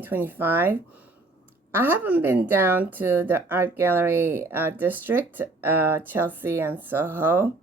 2025. I haven't been down to the art gallery district, Chelsea and Soho.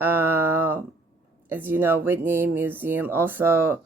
As you know, Whitney Museum also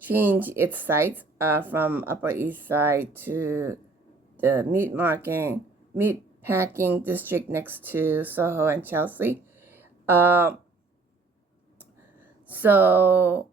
changed its site from Upper East Side to the meat packing district next to Soho and Chelsea. So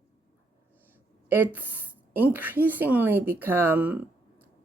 it's increasingly become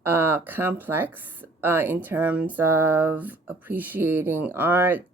complex in terms of appreciating art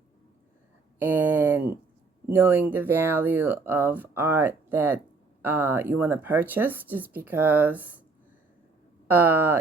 and knowing the value of art that you want to purchase, just because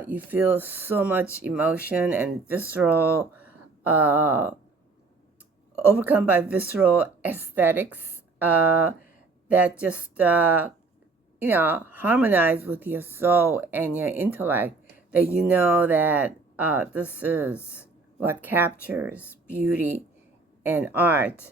you feel so much emotion and overcome by visceral aesthetics that just harmonize with your soul and your intellect, that you know that this is what captures beauty and art,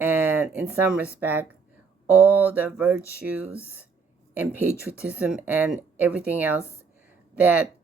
and in some respect, all the virtues and patriotism and everything else that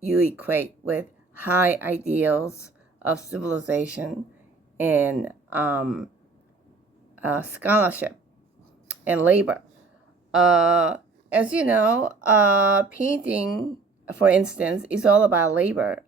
you equate with high ideals of civilization and scholarship and labor. As you know, painting, for instance, is all about labor.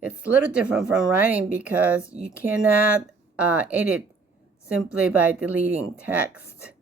It's a little different from writing because you cannot edit simply by deleting text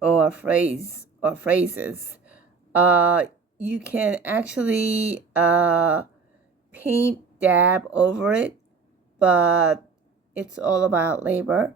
or phrases. You can actually paint, dab over it, but it's all about labor,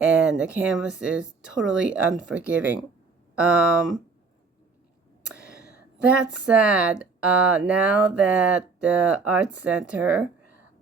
and the canvas is totally unforgiving. That said, now that the Art Center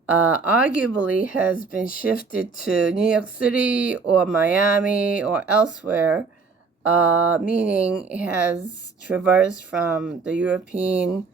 arguably has been shifted to New York City or Miami or elsewhere, meaning it has traversed from the European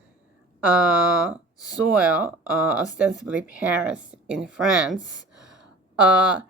soil, ostensibly Paris in France, now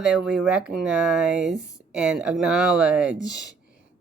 that we recognize and acknowledge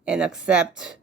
and accept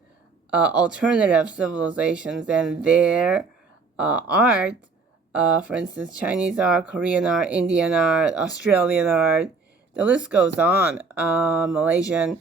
alternative civilizations and their art, for instance, Chinese art, Korean art, Indian art, Australian art, the list goes on, Malaysian,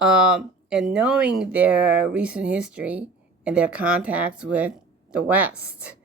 and knowing their recent history and their contacts with the West.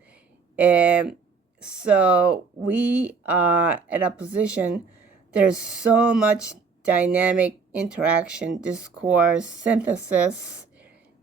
And so we are at a position, there's so much dynamic interaction, discourse, synthesis,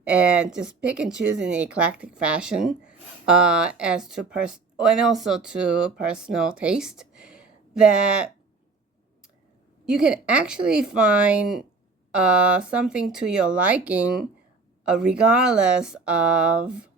and just pick and choose in an eclectic fashion as to and also to personal taste, that you can actually find something to your liking regardless of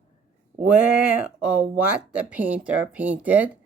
where or what the painter painted,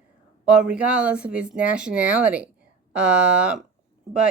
or regardless of his nationality. But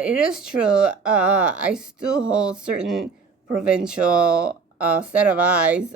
it is true, I still hold certain provincial set of eyes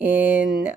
in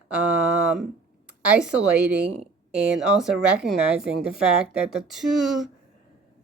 isolating and also recognizing the fact that the two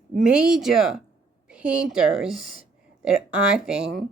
major painters that I think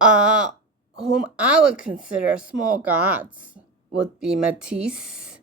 whom I would consider small gods would be Matisse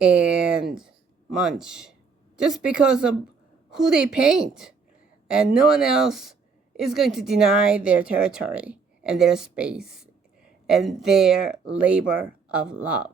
and Munch, just because of who they paint, and no one else is going to deny their territory and their space and their labor of love.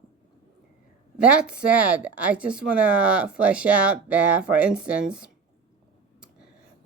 That said, I just want to flesh out that, for instance,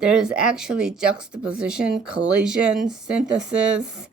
there is actually juxtaposition, collision, synthesis,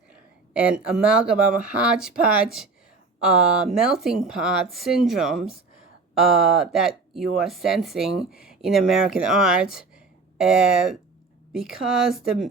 and amalgam, hodgepodge, melting pot syndromes that you are sensing in American art, because the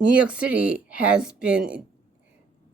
New York City has been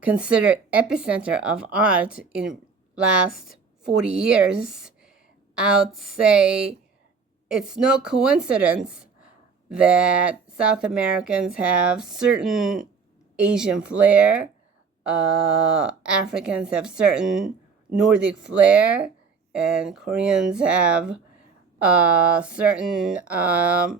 considered epicenter of art in last 40 years. I would say it's no coincidence that South Americans have certain Asian flair, Africans have certain Nordic flair, and Koreans have certain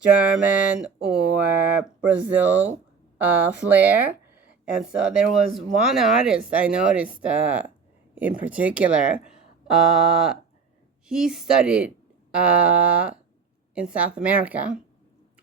German or Brazil flair, And so there was one artist I noticed in particular. He studied in South America.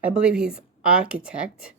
I believe he's architect.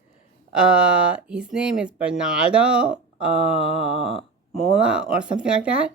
His name is Bernardo Mola or something like that.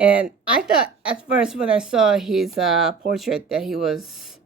And I thought at first when I saw his portrait that he was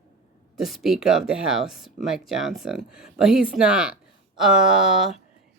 the Speaker of the House, Mike Johnson, but he's not.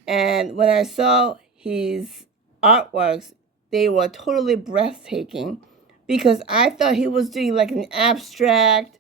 And when I saw his artworks, they were totally breathtaking because I thought he was doing like an abstract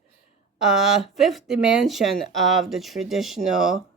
fifth dimension of the traditional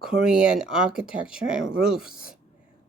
Korean architecture and roofs.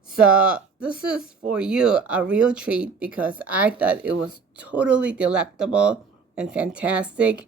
So this is for you a real treat because I thought it was totally delectable and fantastic.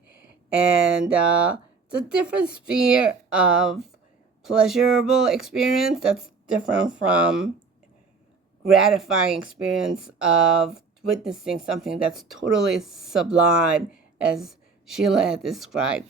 And it's a different sphere of pleasurable experience that's different from gratifying experience of witnessing something that's totally sublime as Sheila had described.